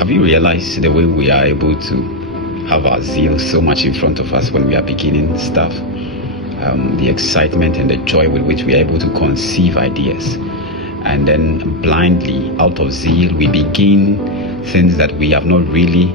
Have you realized the way we are able to have our zeal so much in front of us when we are beginning stuff? The excitement and the joy with which we are able to conceive ideas. And then blindly, out of zeal, we begin things that we have not really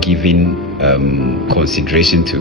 given consideration to.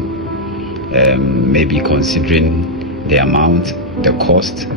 Maybe considering the amount, the cost,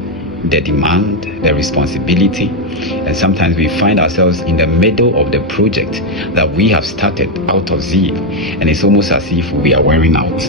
the demand, the responsibility, and sometimes we find ourselves in the middle of the project that we have started out of zeal, and it's almost as if we are wearing out.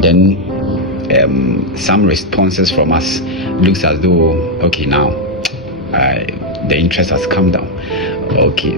Then some responses from us looks as though, okay, now the interest has come down. Okay,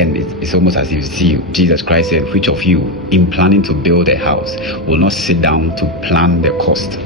and it's almost as if zeal. Jesus Christ said, which of you in planning to build a house will not sit down to plan the cost?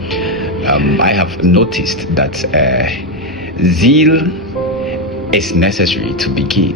I have noticed that zeal is necessary to begin,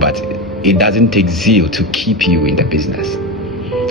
but it doesn't take zeal to keep you in the business.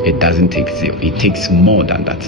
It doesn't take zeal. It takes more than that.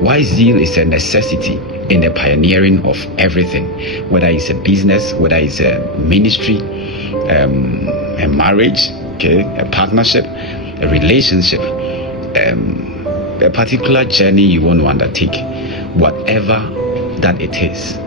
Why zeal is a necessity in the pioneering of everything, whether it's a business, whether it's a ministry, a marriage, okay, a partnership, a relationship, a particular journey you want to undertake, whatever that it is.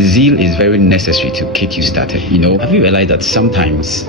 Zeal is very necessary to get you started. Have you realized that sometimes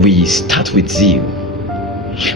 we start with zeal,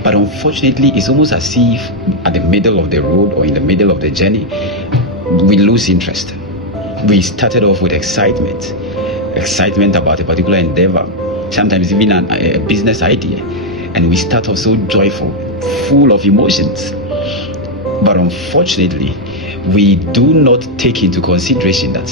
but unfortunately it's almost as if at the middle of the road or in the middle of the journey we lose interest. We started off with excitement about a particular endeavor, sometimes even a business idea, and we start off so joyful, full of emotions, but unfortunately we do not take into consideration that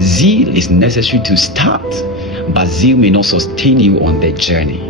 zeal is necessary to start, but zeal may not sustain you on the journey.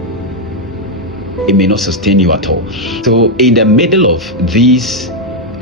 It may not sustain you at all. So in the middle of these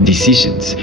decisions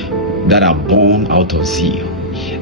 that are born out of zeal,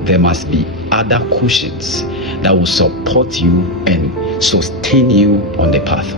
there must be other cushions that will support you and sustain you on the path.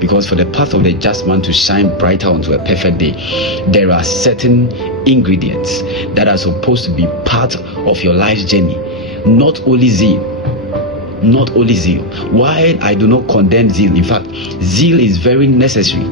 Because for the path of the just man to shine brighter onto a perfect day, there are certain ingredients that are supposed to be part of your life's journey. Not only zeal. While I do not condemn zeal, in fact, zeal is very necessary.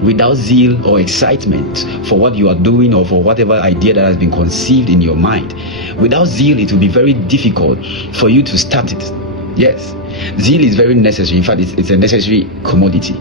Without zeal or excitement for what you are doing or for whatever idea that has been conceived in your mind, without zeal it will be very difficult for you to start it. Yes, zeal is very necessary. In fact, it's a necessary commodity.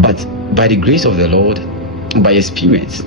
But by the grace of the Lord, by experience,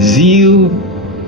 zeal,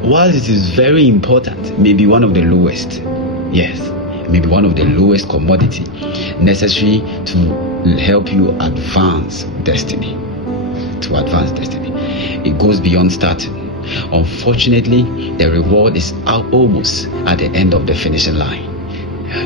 while it is very important, may be one of the lowest. Yes, maybe one of the lowest commodity necessary to help you advance destiny. It goes beyond starting. Unfortunately, the reward is almost at the end of the finishing line.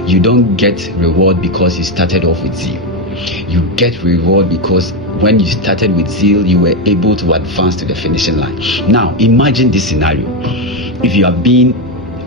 You don't get reward because you started off with zeal. You get reward because when you started with zeal, you were able to advance to the finishing line. Now, imagine this scenario. If you have been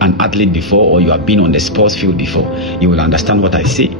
an athlete before, or you have been on the sports field before, you will understand what I say.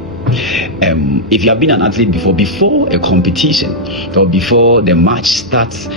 If you have been an athlete before a competition or before the match starts,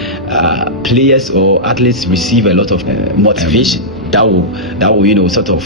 players or athletes receive a lot of motivation that will sort of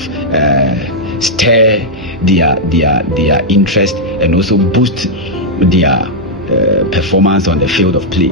stir their interest and also boost their performance on the field of play.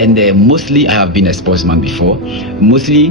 And mostly I have been a sportsman before. Mostly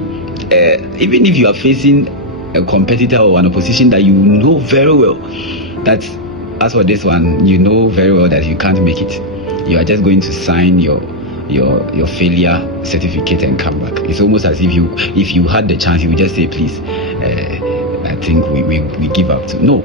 even if you are facing a competitor or an opposition that you know very well that, as for this one, you know very well that you can't make it, you are just going to sign your failure certificate and come back. It's almost as if you had the chance, you would just say, please, I think we give up. No,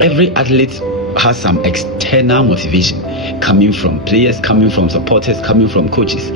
every athlete has some external motivation coming from players, coming from supporters, coming from coaches.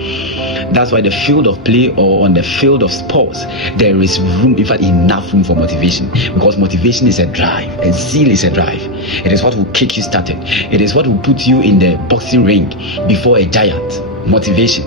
That's why the field of play or on the field of sports, there is room, in fact enough room for motivation, because motivation is a drive, and zeal is a drive. It is what will kick you started. It is what will put you in the boxing ring before a giant. Motivation.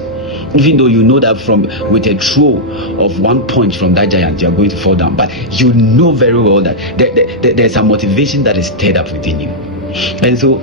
Even though you know that with a throw of 1 punch from that giant, you are going to fall down, but you know very well that there's a motivation that is stirred up within you. And so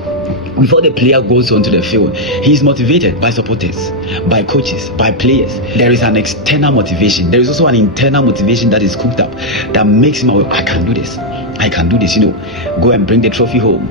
before the player goes onto the field, he's motivated by supporters, by coaches, by players. There is an external motivation. There is also an internal motivation that is cooked up that makes him, I can do this. I can do this, go and bring the trophy home.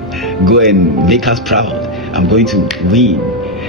Go and make us proud. I'm going to win.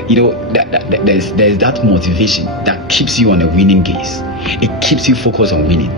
There's that motivation that keeps you on a winning gaze. It keeps you focused on winning.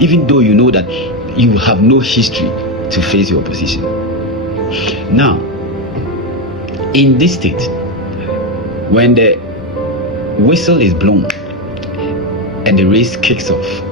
Even though you know that you have no history to face your opposition. Now, in this state, when the whistle is blown and the race kicks off,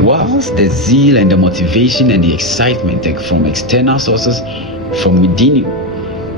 whilst the zeal and the motivation and the excitement from external sources from within you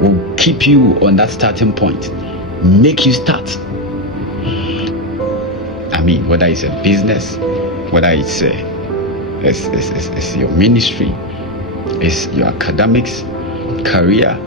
will keep you on that starting point, make you start. I mean, whether it's a business, whether it's your ministry, it's your academics, career,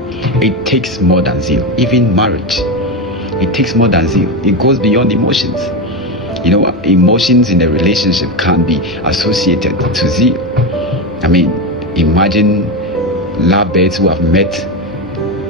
it takes more than zeal. Even marriage, it takes more than zeal. It goes beyond emotions. Emotions in a relationship can be associated to zeal. I mean, imagine lovebirds who have met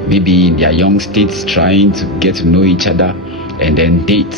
maybe in their young states, trying to get to know each other and then date.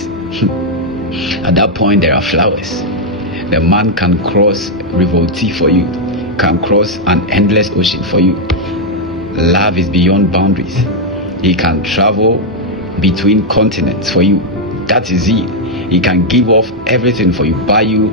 At that point, there are flowers. The man can cross River T for you, can cross an endless ocean for you. Love is beyond boundaries. He can travel between continents for you. That is zeal. He can give off everything for you, buy you,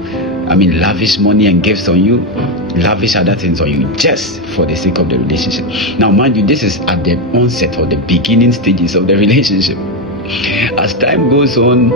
lavish money and gifts on you, lavish other things on you, just for the sake of the relationship. Now, mind you, this is at the onset or the beginning stages of the relationship. As time goes on,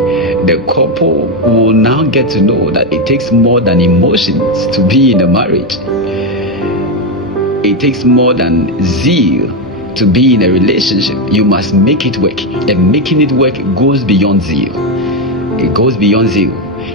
the couple will now get to know that it takes more than emotions to be in a marriage. It takes more than zeal to be in a relationship. You must make it work, and making it work goes beyond zeal. It goes beyond zeal.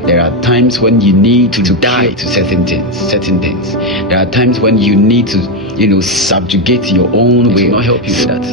There are times when you need to die to certain things. There are times when you need to, subjugate your own will. It will not help you with that.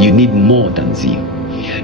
You need more than zeal.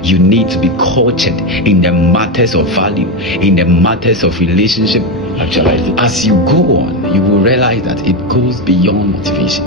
You need to be cultured in the matters of value, in the matters of relationship. Actually, as you go on, you will realize that it goes beyond motivation.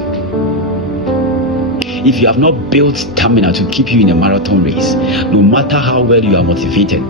If you have not built stamina to keep you in a marathon race, no matter how well you are motivated,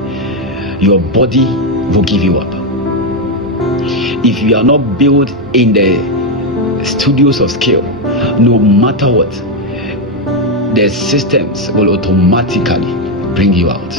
your body will give you up. If you are not built in the studios of skill, no matter what, the systems will automatically bring you out.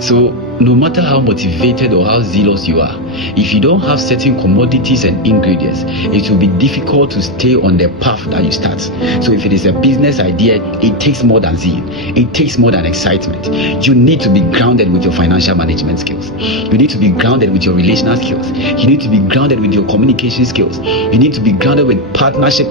So no matter how motivated or how zealous you are, if you don't have certain commodities and ingredients, it will be difficult to stay on the path that you start. So if it is a business idea, it takes more than zeal. It takes more than excitement. You need to be grounded with your financial management skills. You need to be grounded with your relational skills. You need to be grounded with your communication skills. You need to be grounded with partnership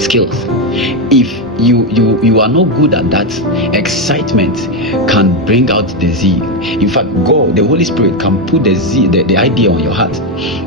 skills. If you are not good at that, excitement can bring out the zeal. In fact, God, the Holy Spirit, can put the zeal, the idea on your heart,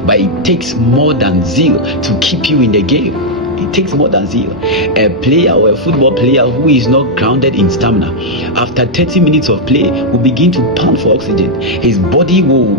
but it takes more than zeal to keep you in the game. It takes more than zeal. A player or a football player who is not grounded in stamina, after 30 minutes of play, will begin to pant for oxygen. His body will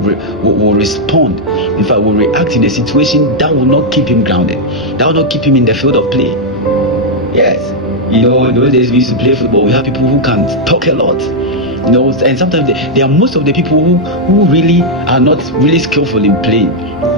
respond. In fact, will react in a situation that will not keep him grounded. That will not keep him in the field of play. Yes. In those days we used to play football. We have people who can talk a lot. And sometimes there are most of the people who really are not really skillful in playing,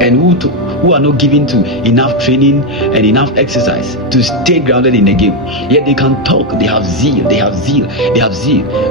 and who are not given to enough training and enough exercise to stay grounded in the game. Yet they can talk. They have zeal.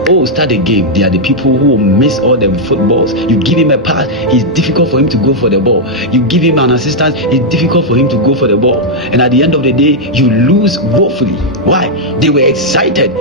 Oh, start a game. They are the people who will miss all the footballs. You give him a pass, it's difficult for him to go for the ball. You give him an assistance, it's difficult for him to go for the ball. And at the end of the day, you lose woefully. Why? They were excited.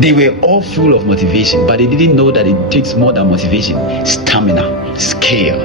They were all full of motivation, but they didn't know that it takes more than motivation. Stamina, skill,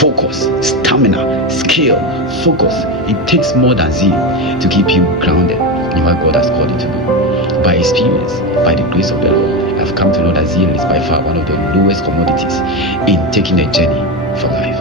focus. Stamina, skill, focus. It takes more than zeal to keep you grounded in what God has called you to do. By experience, by the grace of the Lord, I've come to know that zeal is by far one of the lowest commodities in taking a journey for life.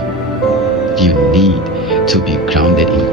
You need to be grounded in